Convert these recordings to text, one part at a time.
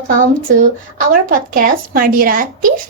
welcome to our podcast Mardira TV.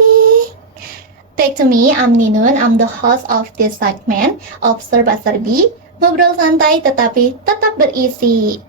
Take to me, I'm Ninun. I'm the host of this segment of Serba Serbi, ngobrol santai tetapi tetap berisi.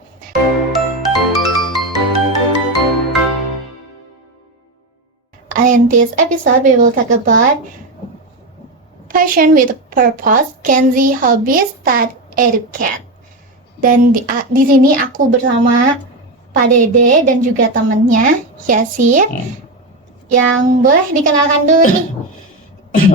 In this episode, we will talk about passion with purpose, Kenzi hobbies that educate. Dan di sini aku bersama Pak Dede dan juga temannya Yasin yang boleh dikenalkan dulu nih.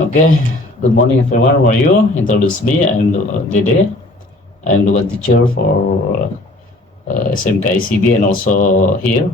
Okay, good morning everyone. How are you? Introduce me. I'm Dede. I'm the one teacher for SMK ICB and also here,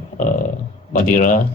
Madira,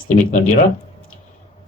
Slimik Madira.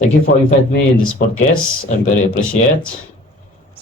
Thank you for inviting me in this podcast. I'm very appreciate.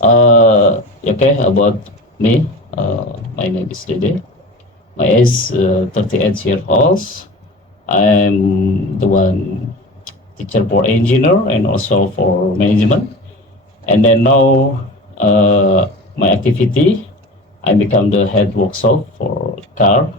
Okay, about me. My name is Dede. My age 38 years old. I'm the one teacher for engineer and also for management. And then now my activity, I become the head workshop for car,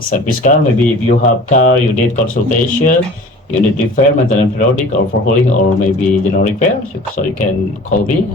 service car. Maybe if you have car, you need consultation, you need repair, maintenance periodic or overhauling or maybe general repair. So you can call me.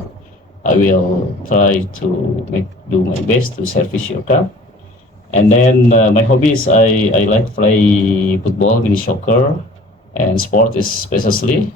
I will try to do my best to service your car. And then my hobbies, I like play football, mini soccer, and sport is especially.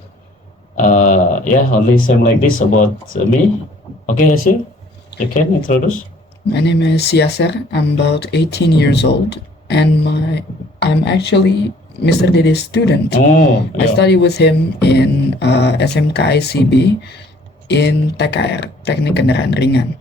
Only same like this about me. Okay, Yasir, you can introduce. My name is Yasser. I'm about 18 years old, and I'm actually Mr. Dede's student. Oh, I study with him in SMK ICB in TKR, Teknik Kendaraan Ringan.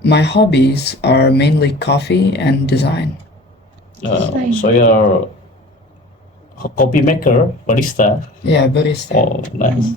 My hobbies are mainly coffee and design. So you're a coffee maker, barista. Yeah, barista. Oh, nice.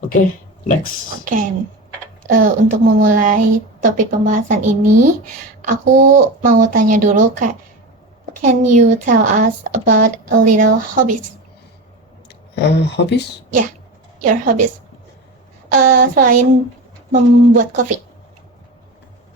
Okay, next. Oke, untuk memulai topik pembahasan ini, aku mau tanya dulu, Kak. Can you tell us about a little hobbies? Hobbies? Yeah, your hobbies. Selain membuat kopi.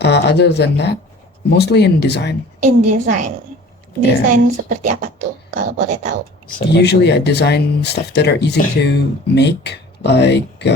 Other than that, mostly in design. In design. Desain seperti apa tuh, kalau boleh tahu? Usually I design stuff that are easy to make, like,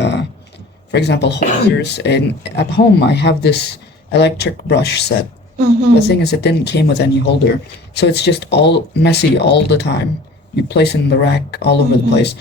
for example, holders. And at home, I have this electric brush set. The thing is, it didn't came with any holder, so it's just all messy all the time. You place it in the rack all over the place.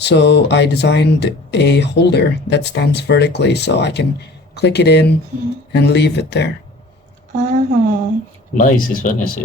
So I designed a holder that stands vertically, so I can click it in and leave it there. Nice, this one is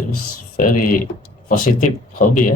very positive hobby.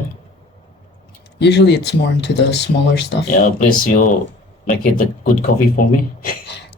Usually it's more into the smaller stuff. Yeah, please you make it a good coffee for me.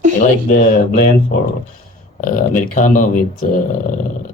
I like the blend for Americano with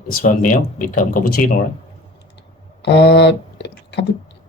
this one milk, become cappuccino, right?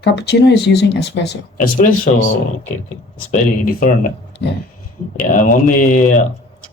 Cappuccino is using espresso. Espresso, okay. It's very different. Yeah. Yeah, I'm only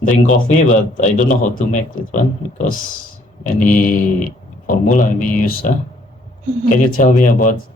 drink coffee, but I don't know how to make it one because many formula we use. Can you tell me about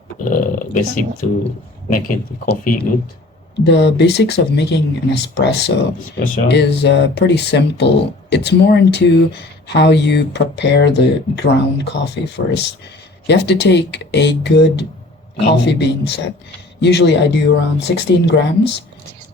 basic to make it coffee good? The basics of making an espresso is pretty simple. It's more into how you prepare the ground coffee first. You have to take a good coffee bean set. Usually I do around 16 grams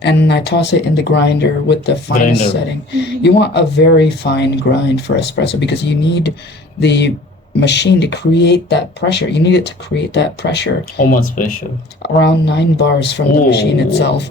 and I toss it in the grinder with the finest setting. You want a very fine grind for espresso because you need the machine to create that pressure. You need it to create that pressure. How much pressure? Around 9 bars from the machine itself.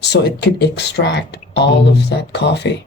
So it could extract all of that coffee.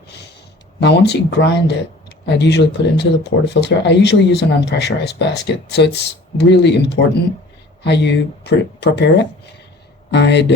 Now once you grind it, I'd usually put it into the portafilter. I usually use an unpressurized basket. So it's really important how you prepare it. I'd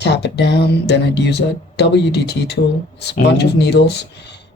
tap it down, then I'd use a WDT tool. It's a bunch of needles.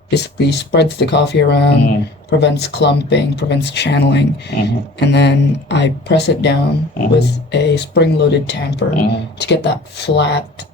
Basically spreads the coffee around, prevents clumping, prevents channeling, and then I press it down with a spring-loaded tamper to get that flat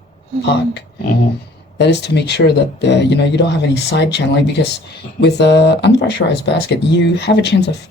puck. That is to make sure that you don't have any side channeling, because with an unpressurized basket you have a chance of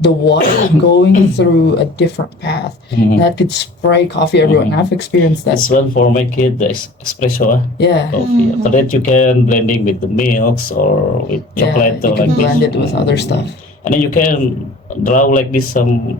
the water going through a different path that could spray coffee everywhere, and I've experienced that. This one for make it the espresso coffee. After that you can blending with the milks or with chocolate you or can like blend this. it with other stuff. And then you can draw like this some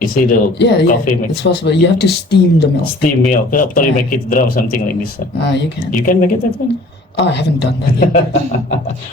You see the Yeah, coffee yeah, make it's possible. You have to steam the milk. steam milk after you Yeah. make it draw something like this. You can. You can make it that one. Oh, I haven't done that yet.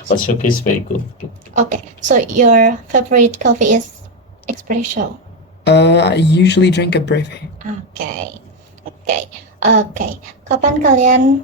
But coffee is very good. Okay, so your favorite coffee is espresso. I usually drink a breve. Oke, oke, oke. Kapan kalian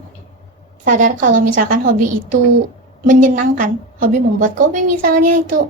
sadar kalau misalkan hobi itu menyenangkan? Hobi membuat kopi misalnya itu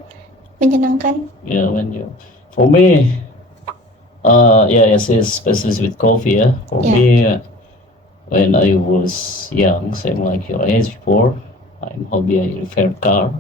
menyenangkan? Yeah, when you for me, yeah, yes, especially with coffee. Yeah, for Yeah. me, when I was young, same like your age before, I'm hobby. I repair car.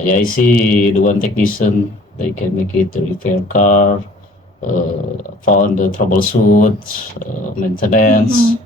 Yeah, I see the one technician they can make it to repair car. Found the troubleshoot, maintenance.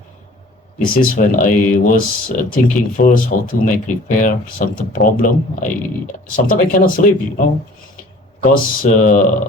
This is when I was thinking first how to make repair something problem. I sometimes I cannot sleep, because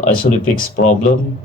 I solely fix problem.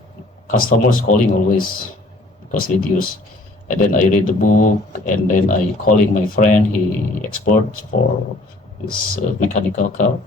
Customers calling always because reduce. And then I read the book, and then I calling my friend. He expert for this mechanical car.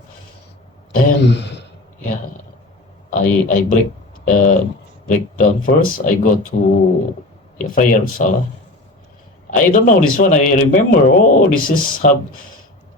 Then yeah, I break down first. I go to fire salah. I don't know this one. I remember. Oh, this is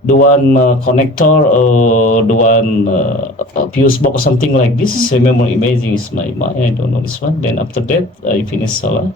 the one connector, the one fuse box or something like this. Remember, imaging is my mind. I don't know this one. Then after that, I finish salah.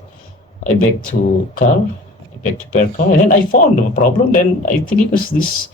I back to car. I back to repair car, and then I found the problem. Then I think it was this.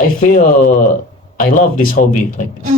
I feel I love this hobby like this.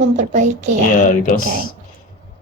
Memperbaiki ya. Yeah, because Okay.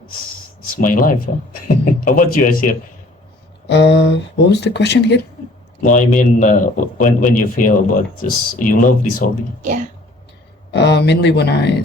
it's my life. Huh? How about you, Asir? What was the question again? No, I mean, when you feel about this, you love this hobby. Ya. Mainly when I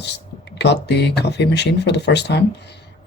got the coffee machine for the first time,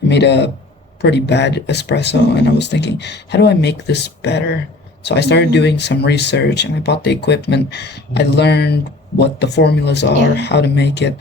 I made a pretty bad espresso, and I was thinking, how do I make this better? So I started doing some research, and I bought the equipment. I learned what the formulas are, Yeah. how to make it.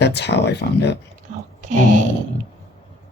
That's how I found out. Oke.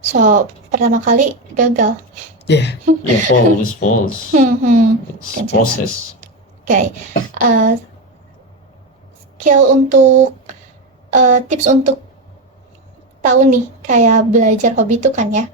So pertama kali gagal. Yeah. Yeah, always falls. It's Kacau. process. Oke. Skill untuk tips untuk tahu nih kayak belajar hobi itu kan ya.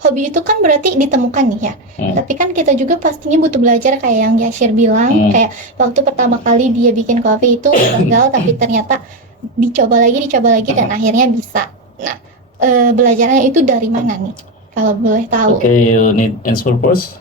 Hobi itu kan berarti ditemukan nih ya. Tapi kan kita juga pastinya butuh belajar kayak yang Yashir bilang, kayak waktu pertama kali dia bikin kopi itu gagal tapi ternyata dicoba lagi dan akhirnya bisa. Nah, belajarnya itu dari mana nih? Kalau boleh tahu. Okay, you need answer first.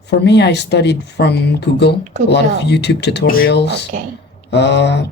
For me, I studied from Google. A lot of Google. YouTube tutorials. Oke.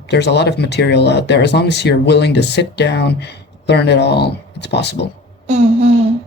There's a lot of material out there. As long as you're willing to sit down, learn it all, it's possible.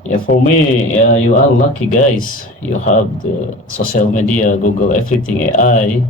Yeah, for me, you are lucky guys. You have the social media, Google, everything, AI.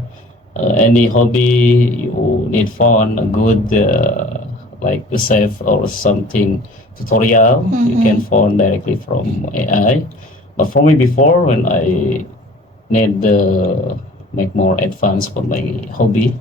Any hobby you need fun, a good like the chef or something tutorial, you can find directly from AI. But for me, before when I need make more advanced for my hobby,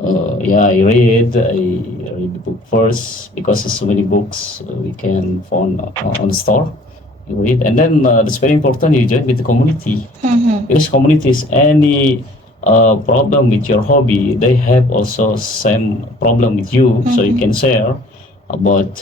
I read the book first because there's so many books we can find on the store. You read, and then it's very important you join with the community, because communities any problem with your hobby, they have also same problem with you, so you can share about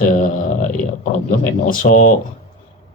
problem, and also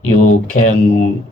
you can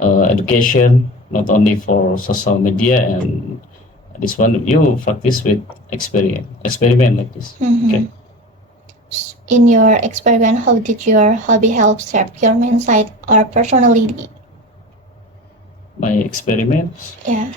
education, not only for social media, and this one you practice with experiment like this. Okay. In your experiment, how did your hobby help shape your mindset or personality? My experiment, Yeah.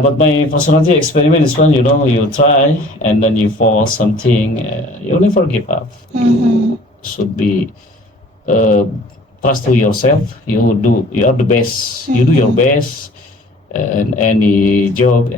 but my personality experiment is when you try and then you fall something, you never give up. You should be trust to yourself. You are the best. You do your best, and any job,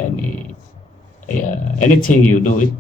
anything you do it.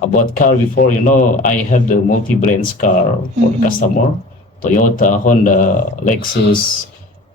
About car before, I have the multi-brands car for the customer, Toyota, Honda, Lexus,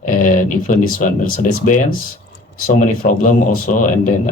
and even this one Mercedes-Benz. So many problem also, and then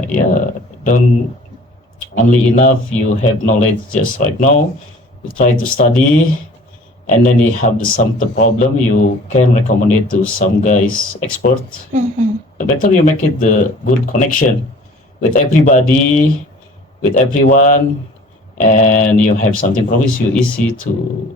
don't only enough you have knowledge just right now. You try to study, and then you have some problem, you can recommend it to some guys expert. The better you make it the good connection with everybody, with everyone, and you have something problem, it's you easy to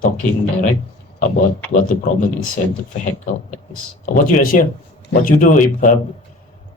talking direct about what the problem is in the vehicle like this. What you share? What you do if have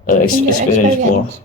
In your experience for? experience.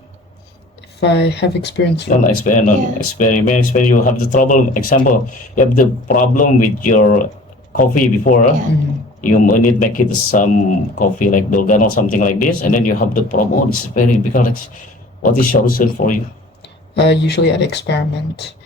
If I have experience Non for experiment, Yeah. experiment. You have the trouble. Example, you have the problem with your coffee before. Yeah. You need make it some coffee like Dolgan or something like this, and then you have the problem. Oh, this is very difficult. Like, what is solution for you? usually I'd experiment.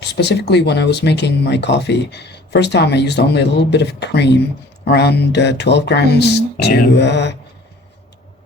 Specifically when I was making my coffee, first time I used only a little bit of cream, around 12 grams to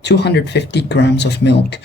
250 grams of milk.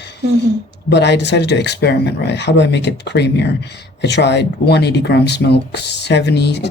But I decided to experiment, right? How do I make it creamier? I tried 180 grams milk, 70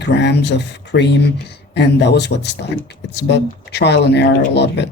grams of cream, and that was what stuck. It's about trial and error, a lot of it.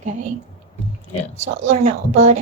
Okay. Yeah. So learn about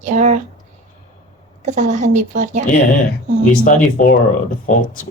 your kesalahan before ya. Yeah. We study for the fault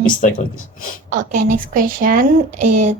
mistake like this. Okay, next question is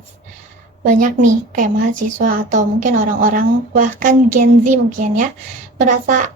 banyak nih kayak mahasiswa atau mungkin orang-orang bahkan Gen Z mungkin ya merasa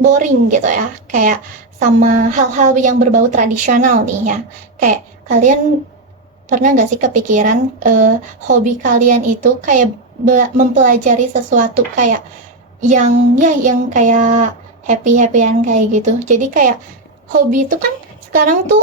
boring gitu ya kayak sama hal-hal yang berbau tradisional nih ya. Kayak kalian pernah nggak sih kepikiran hobi kalian itu kayak mempelajari sesuatu kayak yang kayak happy-happyan kayak gitu. Jadi kayak hobi itu kan sekarang tuh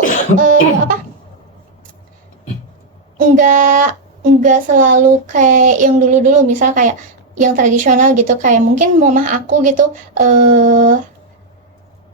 nggak selalu kayak yang dulu-dulu, misal kayak yang tradisional gitu, kayak mungkin mamah aku gitu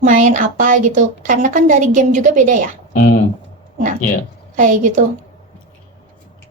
main apa gitu, karena kan dari game juga beda ya. Nah, Yeah. kayak gitu.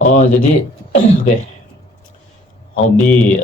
Oh, jadi okay. Hobby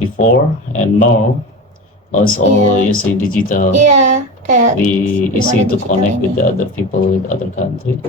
before and now it's all using digital. Iya, kayak We easy to digital connect ini. with the other people with other country.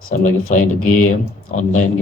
Some like playing the game online,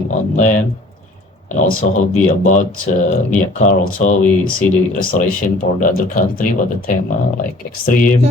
and also hobby about me a car. Also, we see the restoration for the other country, what the thema like extreme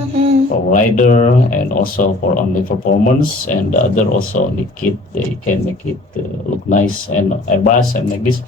for rider, and also for only performance, and the other also only kit. They can make it look nice and airbrush and like this.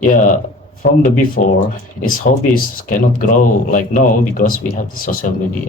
Yeah, from the before, his hobbies cannot grow like now because we have the social media.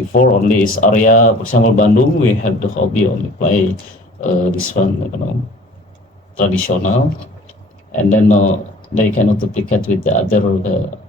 Before only is area, for example, Bandung, we have the hobby only play this one, traditional, and then they cannot duplicate with the other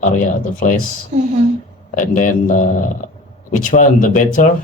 area, the place, and then which one the better,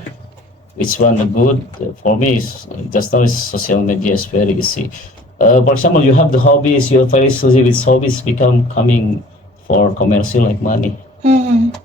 which one the good for me is just now is social media is very easy. For example, you have the hobbies, you're very exclusive with hobbies become coming for commercial like money.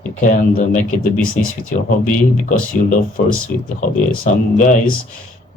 You can make it the business with your hobby because you love first with the hobby. Some guys,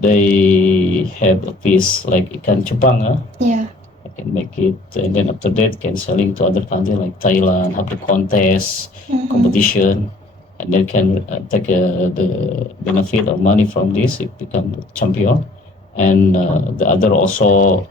they have a piece like ikan cupang, Iya. I can make it, and then after that can selling to other country like Thailand, have the contest, competition, and then can take the benefit or money from this, it become the champion. And the other also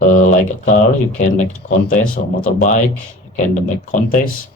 like a car, you can make contest or motorbike, you can make contest.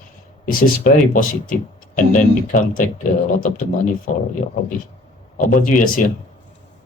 This is very positive, and then become take a lot of the money for your hobby. How about you, Yasir?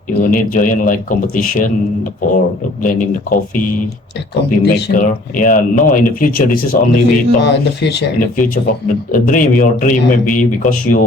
You need join like competition for the blending the coffee Competition. maker. Yeah, no, in the future this is only we talk In the future. in the future of the dream, your dream maybe because you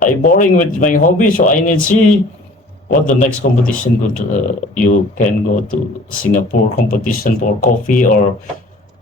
I boring with my hobby, so I need see what the next competition could you can go to Singapore competition for coffee or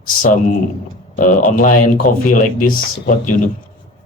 some online coffee like this. What you do?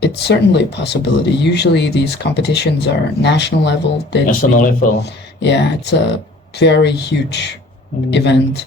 It's certainly a possibility. Usually these competitions are national level. National level. Yeah, it's a very huge event.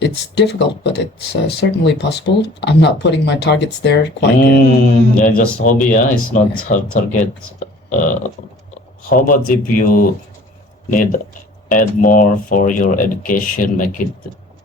It's difficult, but it's certainly possible. I'm not putting my targets there quite yet. Yeah, just hobby. Yeah, it's not hard target. How about if you need add more for your education, make it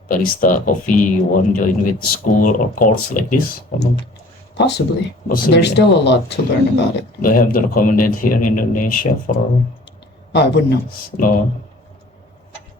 barista coffee? You want to join with school or course like this? Or no? Possibly. Possibly. There's still a lot to learn about it. Do you have the recommended here in Indonesia for I wouldn't know. no?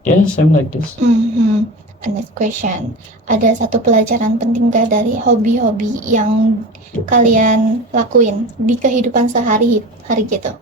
Yeah, same like this. And next question, ada satu pelajaran penting gak dari hobi-hobi yang kalian lakuin di kehidupan sehari-hari gitu?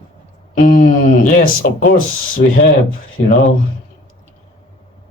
Yes, of course we have. You know,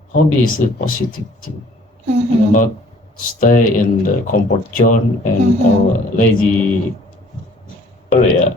hobby is a positive thing. You know, not stay in the comfort zone and or lazy area.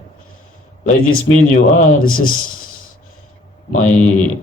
Lazy mean you this is my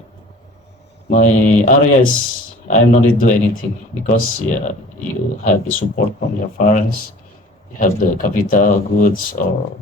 area is I'm not to do anything because you have the support from your parents, you have the capital goods or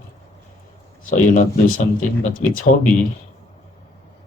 so you not do something. But with hobby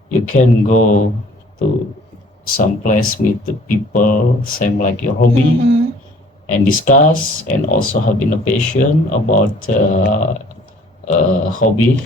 you can go to some place meet the people same like your hobby and discuss and also have innovation about hobby.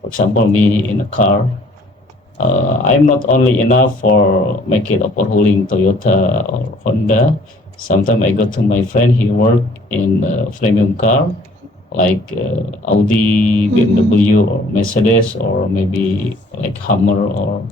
For example, me in a car, I'm not only enough for make it overhauling Toyota or Honda. Sometimes I go to my friend, he work in a premium car like Audi, BMW or Mercedes or maybe like Hummer or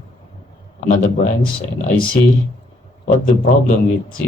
another brands, and I see what the problem with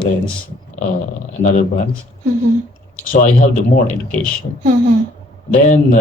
brands, another brands. So I have the more education. Then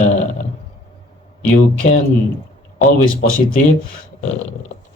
you can always positive,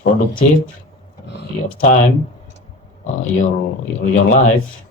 productive, your time, your life.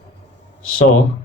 So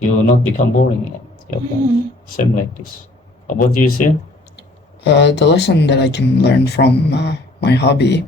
you will not become boring. Your life. Same like this. How about you, sir? The lesson that I can learn from my hobby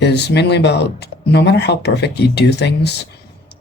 is mainly about no matter how perfect you do things,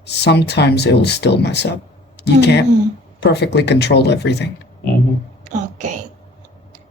sometimes it will still mess up. You can't perfectly control everything. Oke,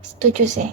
setuju sih.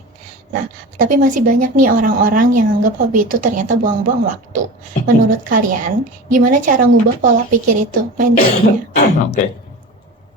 Nah, tapi masih banyak nih orang-orang yang anggap hobi itu ternyata buang-buang waktu. Menurut kalian, gimana cara ngubah pola pikir itu, mindsetnya? Okay.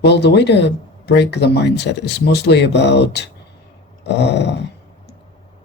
Well, the way to break the mindset is mostly about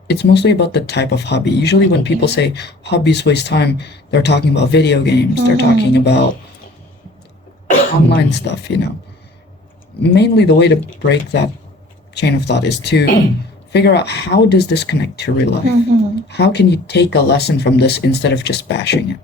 it's mostly about the type of hobby. Usually when people say hobbies waste time, they're talking about video games, they're talking about online stuff, you know. Mainly the way to break that chain of thought is to figure out how does this connect to real life? How can you take a lesson from this instead of just bashing it?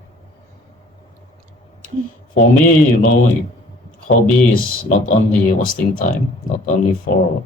For me, hobby is not only wasting time, not only for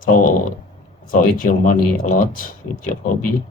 throw it your money a lot with your hobby.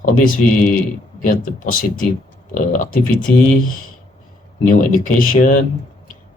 Hobbies we get the positive activity, new education,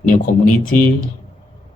new community,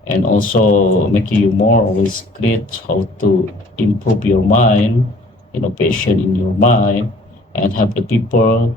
and also making you more always great how to improve your mind, innovation in your mind, and help the people.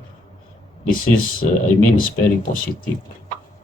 This is is very positive.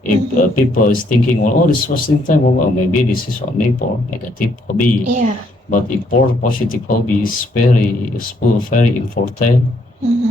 If people is thinking, well, this is wasting time, well, maybe this is only for negative hobby. Iya. But if for positive hobby is very useful, very important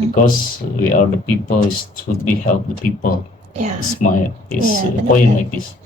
because we are the people should be help the people. Ya. It's my Iya, point benar. like this.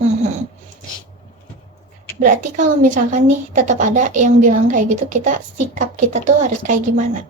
Berarti kalau misalkan nih tetap ada yang bilang kayak gitu, sikap kita tuh harus kayak gimana?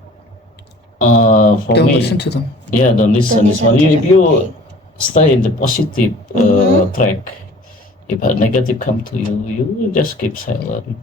For Don't me, listen to them. yeah, don't listen Don't this listen one. to If them, you okay. stay in the positive track, if a negative come to you, you just keep silent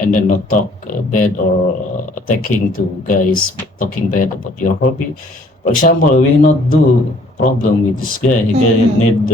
and then not talk bad or attacking to guys talking bad about your hobby. For example, we not do problem with this guy. He need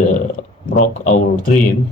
broke our dream.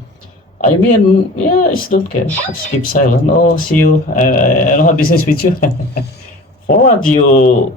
I mean, yeah, it's don't care. Just keep silent. Oh, see you. I don't have business with you. For what your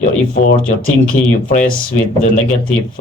effort, your thinking, you press with the negative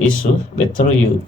issue. Better you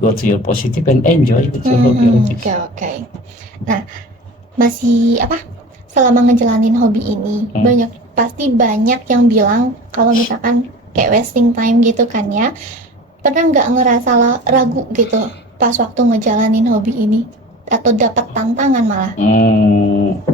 go to your positive and enjoy with your hobby. Like this. Oke. Nah, masih selama ngejalanin hobi ini, pasti banyak yang bilang kalau misalkan kayak wasting time gitu kan ya. Pernah nggak ngerasa ragu gitu pas waktu ngejalanin hobi ini atau dapat tantangan malah?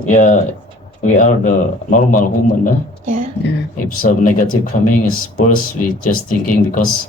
Yeah, we are the normal human. Ya. If some negative coming is first we just thinking because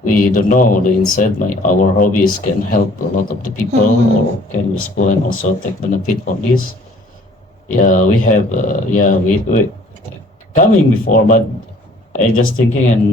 we don't know the inside our hobbies can help a lot of the people or can useful and also take benefit from this. Yeah, we have we coming before, but I just thinking and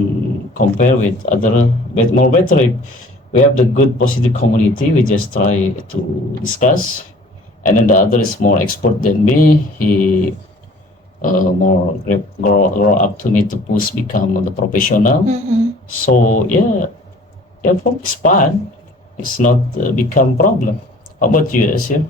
compare with other but more better if we have the good positive community. We just try to discuss, and then the other is more expert than me. He more grow up to me to push become the professional. So yeah, from it's fun. It's not become problem. How about you, Asia?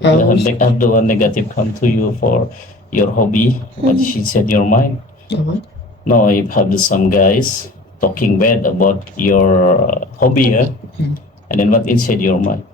Have the one negative come to you for your hobby? What she said your mind? What? Now you have some guys talking bad about your hobby, and then what inside your mind?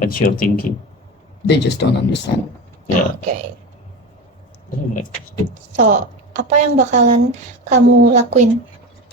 What's your thinking? They just don't understand. Yeah. Oke. Like, So, apa yang bakalan kamu lakuin?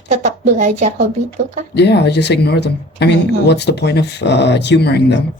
Tetap belajar hobi itu kah? Yeah, I just ignore them. I mean, what's the point of humoring them?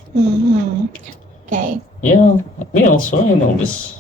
Oke. yeah, me also. I'm always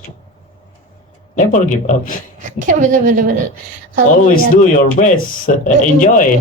never give up. Oke, bener-bener. Kalau Always ngeliat- do your best. Enjoy.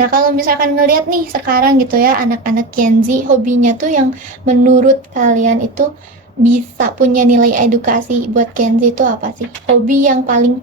Nah, kalau misalkan ngelihat nih sekarang gitu ya, anak-anak Gen Z hobinya tuh yang menurut kalian itu bisa punya nilai edukasi buat Gen Z itu apa sih? Hobi yang paling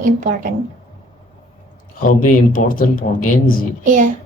important. Hobby important for Gen Z. Iya.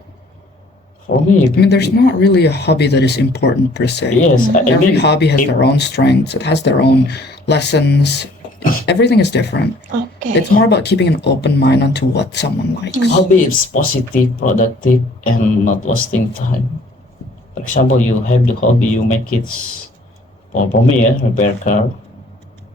For me, I mean, there's not really a hobby that is important per se. yes. I Every mean, hobby has if- their own strengths. It has their own lessons. Everything is different. Oke. It's more about keeping an open mind onto what someone likes. hobby is positive, productive, and not wasting time. For example, you have the hobby, you make it for me, repair car.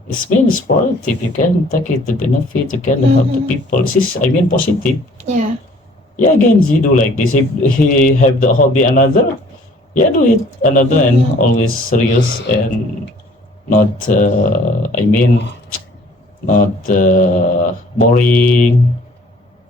It means productive. You can take it the benefit. You can help the people. This is, I mean, positive. Ya. Yeah, Gen Z do like this. If he have the hobby another, yeah, do it another and always serious and not. I mean, not boring.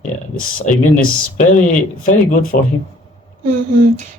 Yeah, this. I mean, it's very good for him.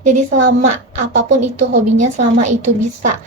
Jadi selama apapun itu hobinya, selama itu bisa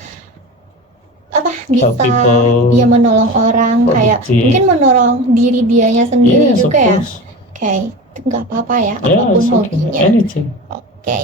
bisa people, dia menolong orang, kayak productive. mungkin menolong diri dianya sendiri Yes, of juga ya. course. Oke, itu nggak apa-apa ya, Yeah, apapun it's okay. hobinya. Anything. Oke,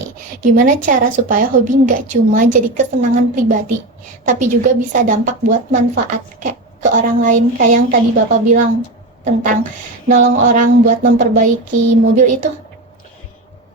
gimana cara supaya hobi nggak cuma jadi kesenangan pribadi, tapi juga bisa dampak buat manfaat kayak ke orang lain, kayak yang tadi Bapak bilang tentang nolong orang buat memperbaiki mobil itu.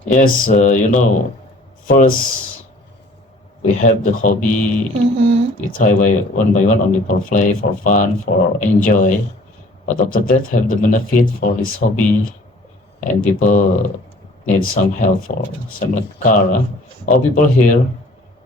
Yes, first we have the hobby. We try by one only for play, for fun, for enjoy. But after that, have the benefit for this hobby, and people need some help for some like car. All people here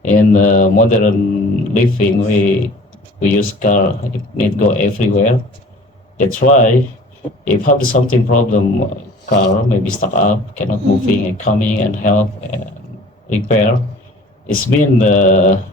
in modern living, we use car. It need go everywhere. That's why if have something problem, car maybe stuck up, cannot moving and coming and help and repair. It's been the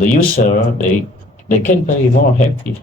user they can be more happy.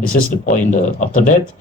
This is the point. After that,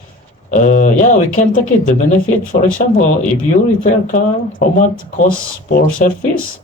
yeah, we can take it the benefit. For example, if you repair car, how much cost for service?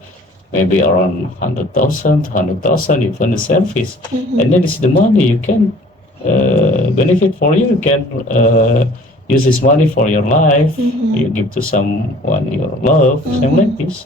Maybe around 100,000, 200,000 even the service, and then it's the money you can benefit for you. You can use this money for your life. You give to someone you love, something like this.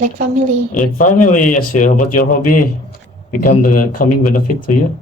Like family. Like family, yes. About your hobby become the coming benefit to you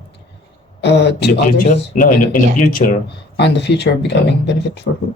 To in the future. others? No, in the Yeah. future. In the future, becoming benefit for who?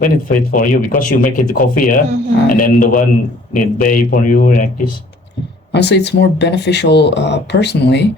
Benefit for you because you make it the coffee, and then the one need pay for you like this. Honestly, it's more beneficial personally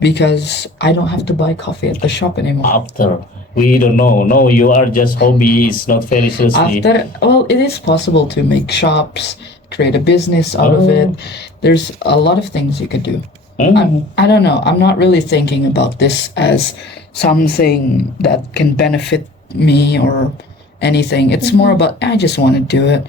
because I don't have to buy coffee at the shop anymore. After we don't know. No, you are just hobby. It's not very seriously. Well, it is possible to make shops, create a business out of it. There's a lot of things you could do. I don't know. I'm not really thinking about this as something that can benefit me or anything. It's more about I just want to do it.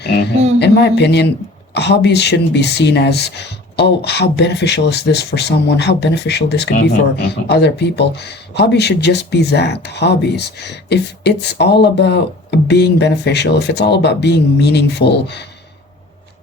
In my opinion, hobbies shouldn't be seen as, oh, how beneficial is this for someone? How beneficial this could be for other people. Hobbies should just be that, hobbies. If it's all about being beneficial, if it's all about being meaningful,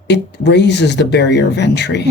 it raises the barrier of entry.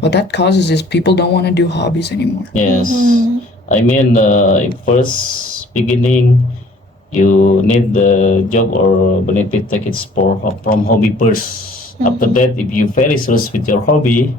What that causes is people don't want to do hobbies anymore. Yes. I mean, first beginning, you need the job or benefit tickets from hobby first. After that, if you very serious with your hobby,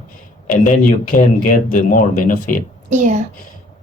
and then you can get the more benefit. Iya.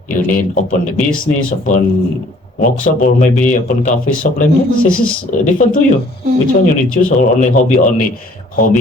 You need open the business, open workshop, or maybe open coffee shop. Like this is different to you. Which one you need choose, or only hobby,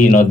not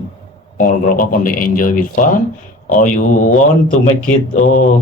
more grow up, only enjoy with fun, or you want to make it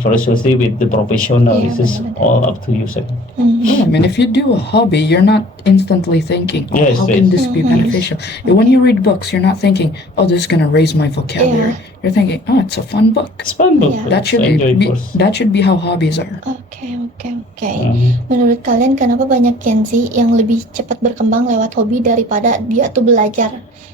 very seriously with the professional. Yeah, This is benar-benar. all up to you, sir. Yeah, I mean, if you do a hobby, you're not instantly thinking, oh, Yes, how can yes. this be beneficial? When you read books, you're not thinking, oh, this is going to raise my vocabulary. You're thinking, oh, it's a fun book. It's fun book. Yeah. That should Enjoy be course. that should be how hobbies are. Oke. Mhm. Menurut kalian kenapa banyak Gen Z yang lebih cepat berkembang lewat hobi daripada dia tuh belajar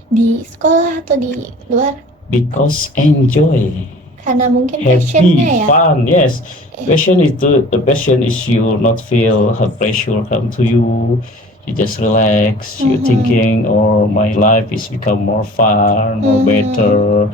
di sekolah atau di luar? Because enjoy. Karena mungkin Happy, passionnya ya. fun, yes. Passion is the passion is you not feel have pressure come to you. You just relax. You thinking, oh, my life is become more fun, more better.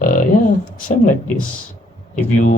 Yeah, same like this. If you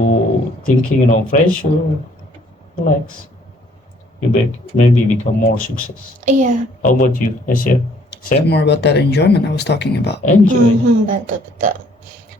thinking, pressure, relax. You maybe become more success. Iya. How about you? Yes, yeah. It's Same. more about that enjoyment I was talking about. Enjoy. Betul.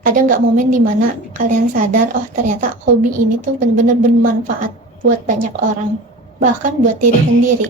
Ada nggak momen dimana kalian sadar, oh ternyata hobi ini tuh benar-benar bermanfaat buat banyak orang, bahkan buat diri sendiri.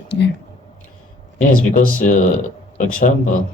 Yes, because for example,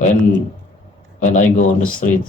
when I go on the street,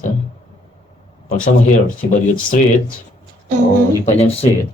for example here Cibaduyut Street or Ipanjang Street,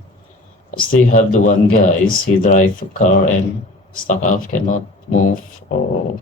I still have the one guy. He drive a car and stuck out, cannot move, or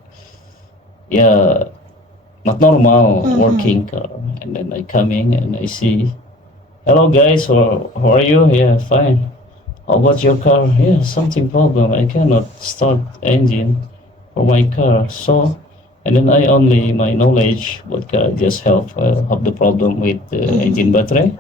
not normal working car. And then I come in and I see, hello guys, how are you? Yeah, fine. How about your car? Yeah, something problem. I cannot start engine for my car. So, and then my knowledge what car just have the problem with the engine battery.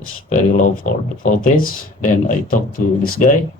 It's very low for the voltage. Then I talk to this guy.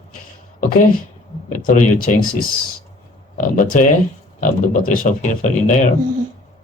Okay, better you change this battery. Have the battery shop here for in there.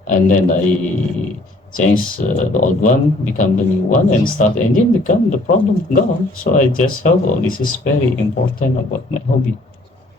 And then I change the old one, become the new one, and start engine, become the problem gone. So I just help. Oh, this is very important about my hobby.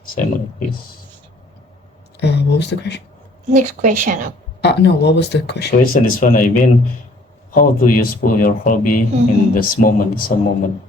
Same like this. What was the question? Next question. No, what was the question? Question is when I mean, how to useful your hobby in this moment, some moment.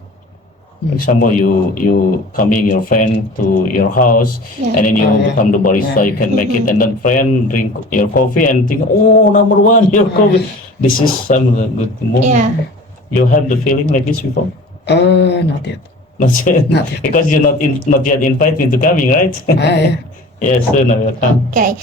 For example, you coming your friend to your house, and then you become the barista. You can make it, and then friend drink your coffee and think, oh, number one, your coffee. This is some good moment. Yeah. You have the feeling like this before? Not yet. Not yet. Not yet. Because you're not yet invite me to coming, right? Yeah. Yes, soon I will come. Oke.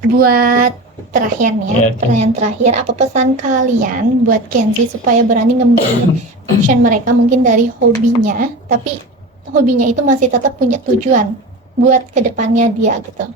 Buat terakhir nih ya, Iya, oke. pertanyaan terakhir, apa pesan kalian buat Gen Z supaya berani ngembangin passion mereka mungkin dari hobinya, tapi hobinya itu masih tetap punya tujuan buat kedepannya dia gitu.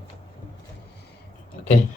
Okay,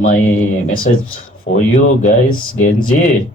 my message for you guys, Gen Z.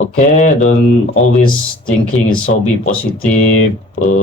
Okay, don't always thinking it's hobby positive.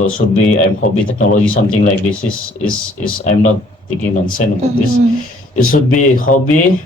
Should be I'm hobby technology something like this is I'm not thinking nonsense about this. It should be hobby.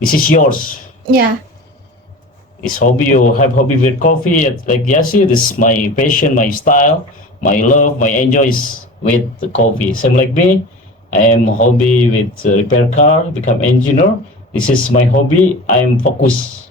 This is yours. Ya, It's hobby. You have hobby with coffee. Like Yasi, this is my passion, my style, my love, my enjoy is with the coffee. Same like me. I am hobby with repair car, become engineer. This is my hobby. I am focus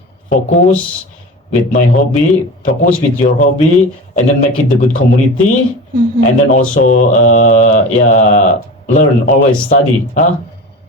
with my hobby, focus with your hobby, and then make it the good community. And then also, learn, always study.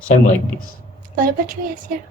Same like this. what about you, Yasir?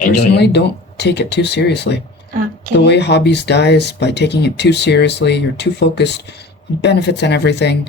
Personally, don't take it too seriously. Oke. The way hobbies die is by taking it too seriously. You're too focused on benefits and everything.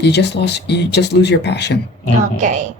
You just lose your passion. Oke.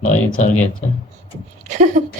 No you target.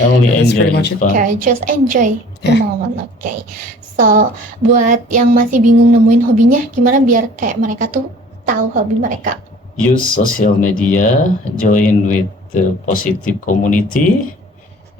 Only That's enjoy. pretty much It's it. fun. Oke, just enjoy the Yeah. moment. Oke. So, buat yang masih bingung nemuin hobinya, gimana biar kayak mereka tuh tahu hobi mereka? Use social media, join with the positive community,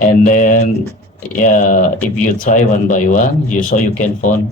and then if you try one by one, you can found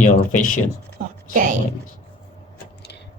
your passion. Oke.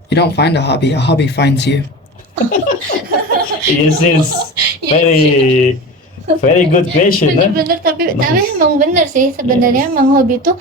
You don't find a hobby finds you. Yes, it's very good question. Bener-bener, tapi Nice. emang bener sih sebenarnya. Yes. Emang hobi tuh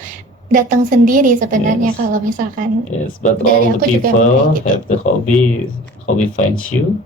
datang sendiri sebenarnya kalau misalkan. Yes, but Dari all the aku juga people emang kayak gitu. have the hobby finds you,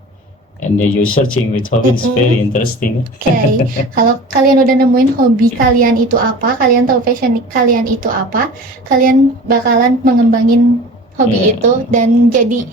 and then you searching with hobby is very interesting. Oke, kalau kalian udah nemuin hobi kalian itu apa, kalian tahu passion kalian itu apa, kalian bakalan mengembangin hobi Yeah. itu dan jadi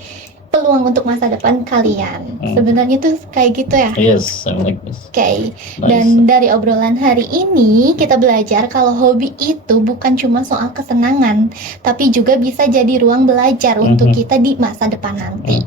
peluang untuk masa depan kalian. Hmm. Sebenarnya tuh kayak gitu ya. Yes, I like this. Oke, Nice. dan dari obrolan hari ini kita belajar kalau hobi itu bukan cuma soal kesenangan, tapi juga bisa jadi ruang belajar untuk kita di masa depan nanti.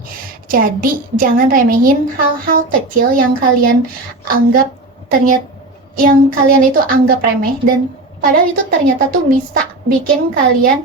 Jadi jangan remehin hal-hal kecil yang kalian anggap itu anggap remeh, dan padahal itu ternyata tuh bisa bikin kalian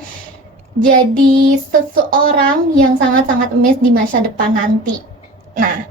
jadi seseorang yang sangat-sangat emas di masa depan nanti. Nah,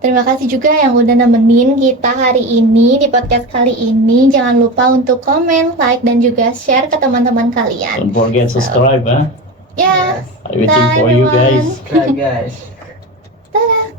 terima kasih juga yang udah nemenin kita hari ini di podcast kali ini. Jangan lupa untuk komen, like, dan juga share ke teman-teman kalian. Don't forget subscribe, huh? Ya, I'm waiting Bye, for you everyone. guys. Subscribe guys.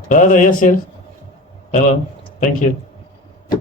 Brother Yasir. Hello. Thank you.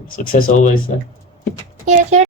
Success always. Huh? ya, share.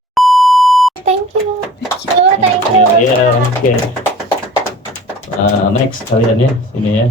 Thank you. Oh, thank you. Yeah, okay. Next kalian ya, sini ya.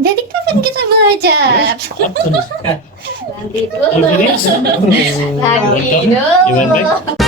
Jadi kapan kita belajar? Apa nih? Nanti dulu. You finish? Nanti Welcome. You went dulu. back?